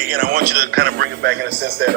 again, I want you to kind of bring it back in the sense that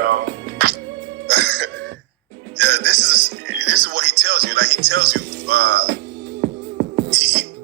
this is what he tells you. Like he tells you,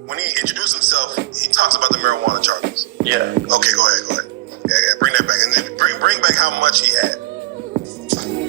when he introduced himself, he talks about the marijuana charges. Yeah. Okay, go ahead. Yeah, bring that back, and then bring back how much he had.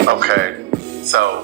Okay, so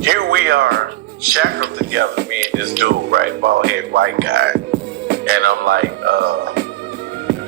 here we are, shackled together, me and this dude, right, bald head white guy, and I'm like,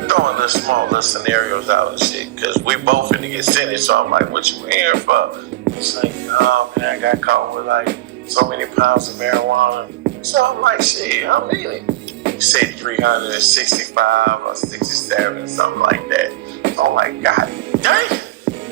throwing little scenarios out and shit, because we both finna get sentenced. So I'm like, what you here for? He's like, no, man, I got caught with like so many pounds of marijuana. So I'm like, shit, how many? He said 365 or 67, something like that. So I'm like, God dang.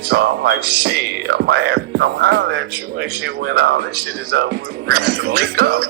So I'm like, shit, I might have to come holler at you and shit when all this shit is up. We're ready to link up,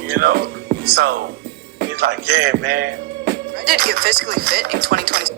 you know? So he's like, yeah, man. I did get physically fit in 2020.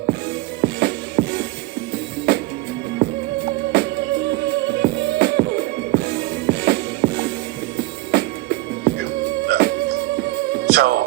So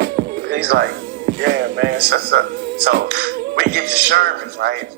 he's like, yeah, man. So we get to Sherman's, right?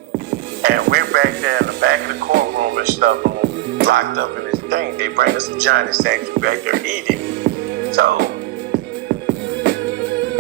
And we're back there in the back of the courtroom and stuff, locked up in this thing. They bring us some Johnny Sacks back there eating. So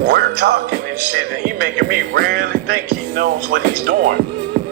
we're talking and shit, and he making me really think he knows what he's doing,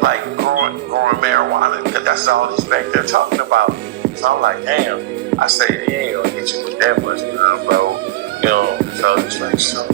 like growing marijuana, because that's all he's back there talking about. So I'm like, damn. I say, he ain't gonna get you with that much, bro. You know, so it's like, so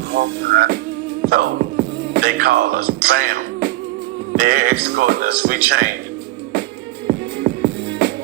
they call us, bam. They're escorting us, we change.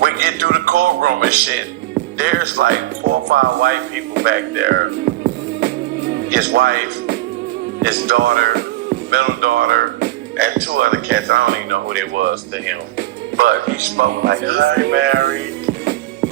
We get through the courtroom and shit. There's like 4 or 5 white people back there. His wife, his daughter, middle daughter, and 2 other cats. I don't even know who they was to him. But he spoke like, hi, Mary.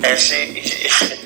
And she's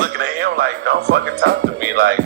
looking at him like, don't fucking talk to me. Like,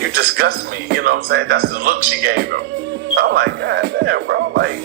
you disgust me. You know what I'm saying? That's the look she gave him. So I'm like, God damn, bro. Like,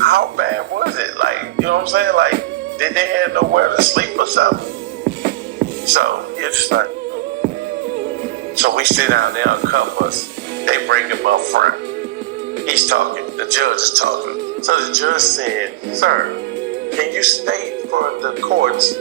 how bad was it? Like, you know what I'm saying? Like, did they have nowhere to sleep or something? So it's just like, so we sit down there, uncuff us. They bring him up front. He's talking. The judge is talking. So the judge said, sir, can you state for the courts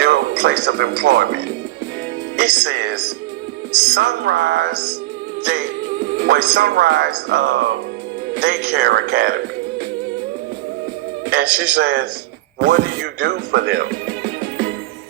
your place of employment? It says Sunrise Daycare Academy. And she says, what do you do for them?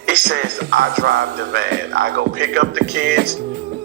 He says, I drive the van. I go pick up the kids,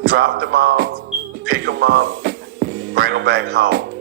drop them off, pick them up, bring them back home.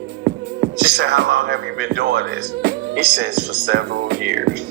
She said, how long have you been doing this? He says, for several years.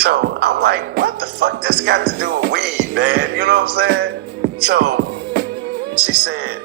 So I'm like, what the fuck this got to do with weed, man? You know what I'm saying? So she said,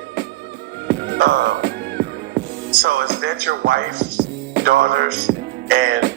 so is that your wife's daughters and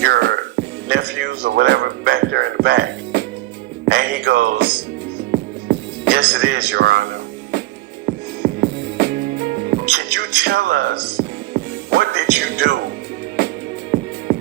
your nephews or whatever back there in the back? And he goes, yes, it is, Your Honor. Can you tell us, what did you do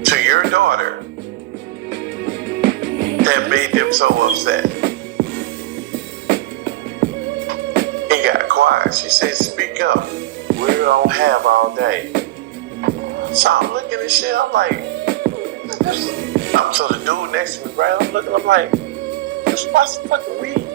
to your daughter that made them so upset? He got quiet. She said, speak up. We don't have all day. So I'm looking at shit. I'm like, so the dude next to me, right? I'm looking, I'm like, this is some fucking weed.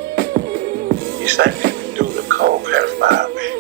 He's like, people do the cold pedophile, man.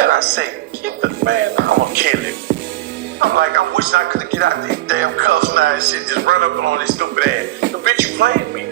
And I say, get the man, I'm gonna kill him. I'm like, I wish I could get out these damn cuffs now and shit, just run up on this stupid ass. The bitch, you played me.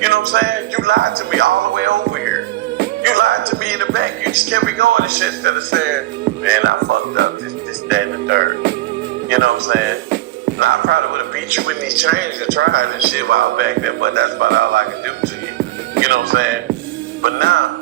You know what I'm saying? You lied to me all the way over here. You lied to me in the back. You just kept me going and shit instead of saying, man, I fucked up this, that, and the third. You know what I'm saying? And I probably would have beat you with these chains and tried and shit while back there, but that's about all I can do to you. You know what I'm saying? But now,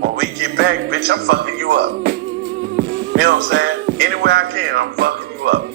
when we get back, bitch, I'm fucking you up. You know what I'm saying? Any way I can, I'm fucking you up.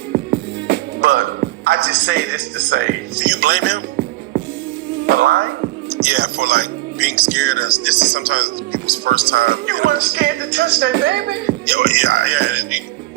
But I just say this to say, Do you blame him? for lying? Yeah, for like being scared. This is sometimes people's first time. You weren't scared to touch that baby? Yeah.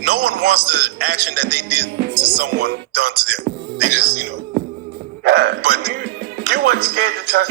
No one wants the action that they did to someone done to them. They just, Yeah, But you weren't scared to touch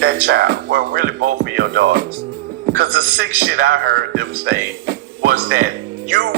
that child. Well, really both of your daughters. Because the sick shit I heard them say was that you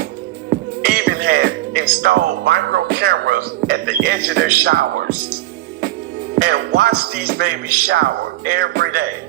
even had installed micro cameras at the edge of their showers and watched these babies shower every day,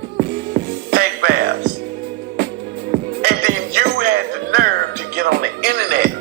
take baths. And then you had the nerve to get on the internet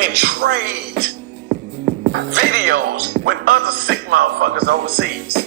and trade videos with other sick motherfuckers overseas.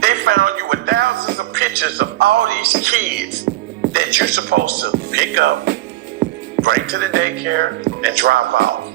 They found you with thousands of pictures of all these kids that you're supposed to pick up, bring to the daycare, and drop off.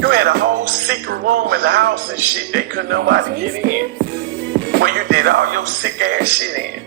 You had a whole secret room in the house and shit that couldn't nobody get in, where you did all your sick ass shit in.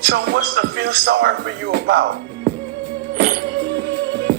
So what's the feel sorry for you about?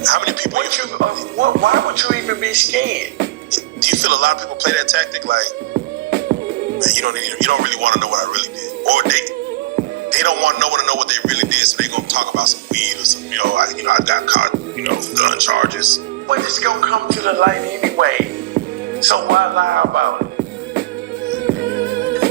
How many people? Why would you even be scared? Do you feel a lot of people play that tactic like, man, you don't really want to know what I really did, or they don't want no one to know what they really did, so they gonna talk about some weed or some, I got caught, gun charges. But it's gonna come to the light anyway. So why lie about it?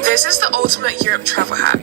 This is the ultimate Europe travel hack.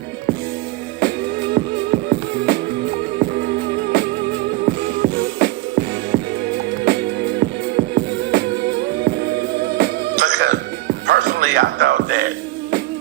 Personally, I thought that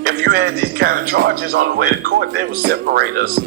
if you had these kind of charges on the way to court, they would separate us.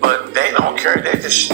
But they don't care. They just,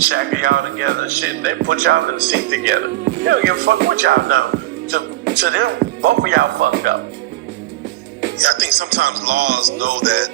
shackle y'all together, shit. They put y'all in the seat together. They don't give a fuck what y'all know. To them, both of y'all fucked up. Yeah, I think sometimes laws know that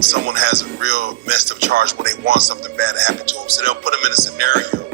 someone has a real messed up charge when they want something bad to happen to them. So they'll put them in a scenario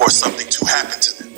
or something to happen to them.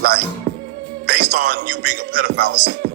Like, based on you being a pedophile or something.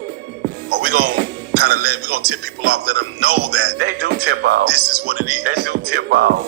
Or we're going to tip people off, let them know that they do tip off. This is what it is. They do tip off.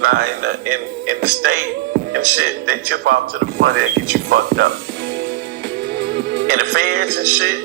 Now, in the state and shit, they tip off to the point that get you fucked up. In the feds and shit,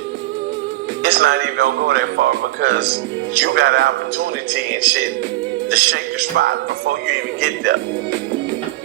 it's not even gonna go that far because you got an opportunity and shit to shake your spot before you even get there.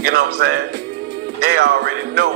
You know what I'm saying? They already know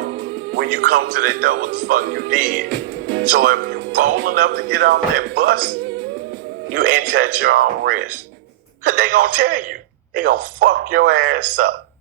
when you come to their door what the fuck you did. So if you bold enough to get off that bus, you enter at your own risk. Cause they gonna tell you. They gonna fuck your ass up.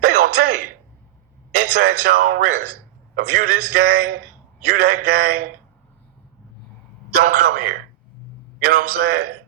They gonna tell you. Enter at your own risk. If you this gang, you that gang, don't come here. You know what I'm saying?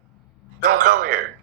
Don't come here.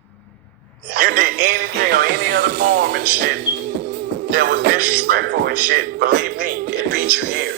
You did anything or any other form and shit that was disrespectful and shit, believe me, it beat you here.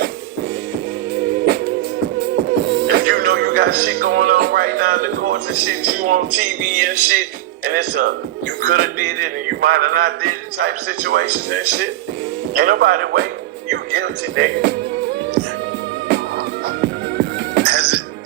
If you know you got shit going on right now in the courts and shit, you on TV and shit, and it's you could have did it and you might have not did it type situations and shit, ain't nobody wait. You guilty, nigga.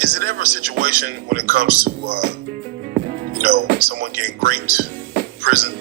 Is it ever a situation when it comes to someone getting raped in prison,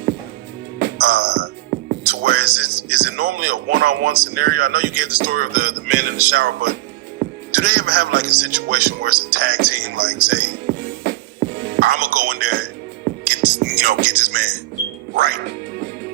to where is it normally a one-on-one scenario? I know you gave the story of the men in the shower, but do they ever have like a situation where it's a tag team, like say, I'm gonna go in there, get this man right.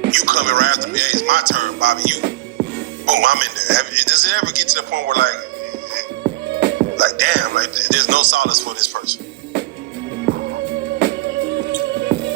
You coming right after me? Hey, it's my turn, Bobby. Boom, I'm in there. Does it ever get to the point where like damn, like there's no solace for this person?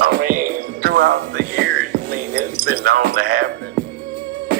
I mean, throughout the years, it's been known to happen.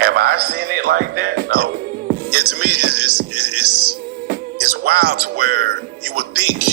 Have I seen it like that? No. Yeah, to me, it's wild to where you would think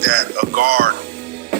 that a guard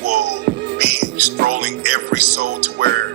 will be strolling every soul to where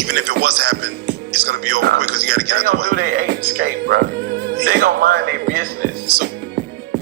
even if it was happening, it's gonna be over quick because you gotta get out the way. They gonna do their eight escape, bro. They gonna mind their business.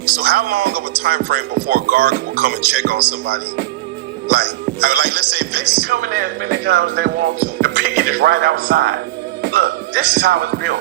So how long of a time frame before a guard will come and check on somebody? Like let's say if it's come in there as many times as they want to. The picket is right outside. Look, this is how it's built.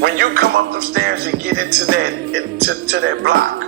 When you come up the stairs and get into that block,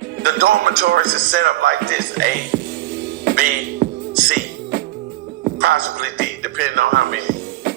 the dormitories is set up like this: A, B, C, possibly D, depending on how many.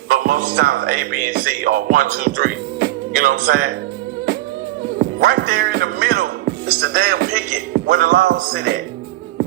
But most times A, B, and C are 1, 2, 3. You know what I'm saying? Right there in the middle is the damn picket where the laws sit at.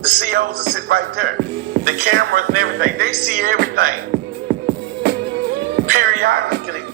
The COs will sit right there. The cameras and everything, they see everything.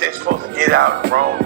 they're supposed to get out and roam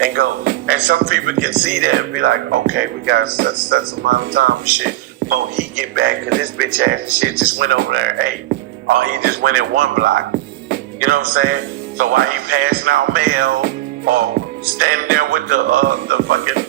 and go. And some people can see that and be like, okay, we got such amount of time and shit. But he get back because this bitch ass and shit just went over there and ate. Or he just went in one block. You know what I'm saying? So while he passing out mail or standing there with the fucking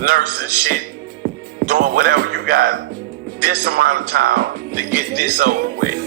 nurse and shit, doing whatever you got, this amount of time to get this over with.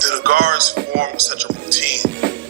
Do the guards form such a routine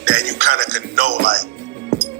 that you kind of could know, like,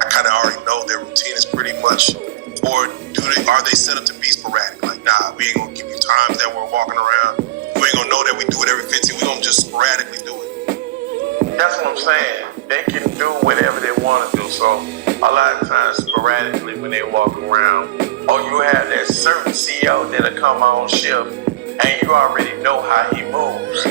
I kind of already know their routine is pretty much, or are they set up to be sporadic? Like, nah, we ain't gonna give you times that we're walking around. You ain't gonna know that we do it every 15. We gonna just sporadically do it. That's what I'm saying. They can do whatever they want to do. So a lot of times, sporadically, when they walk around, or you have that certain CEO that'll come on shift, and you already know how he moves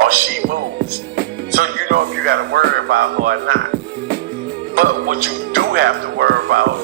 or she moves. So you know if you got to worry about her or not. But what you do have to worry about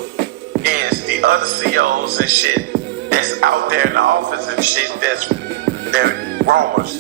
is the other CEOs and shit that's out there in the office and shit they're roamers.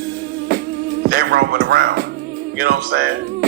They're roaming around. You know what I'm saying?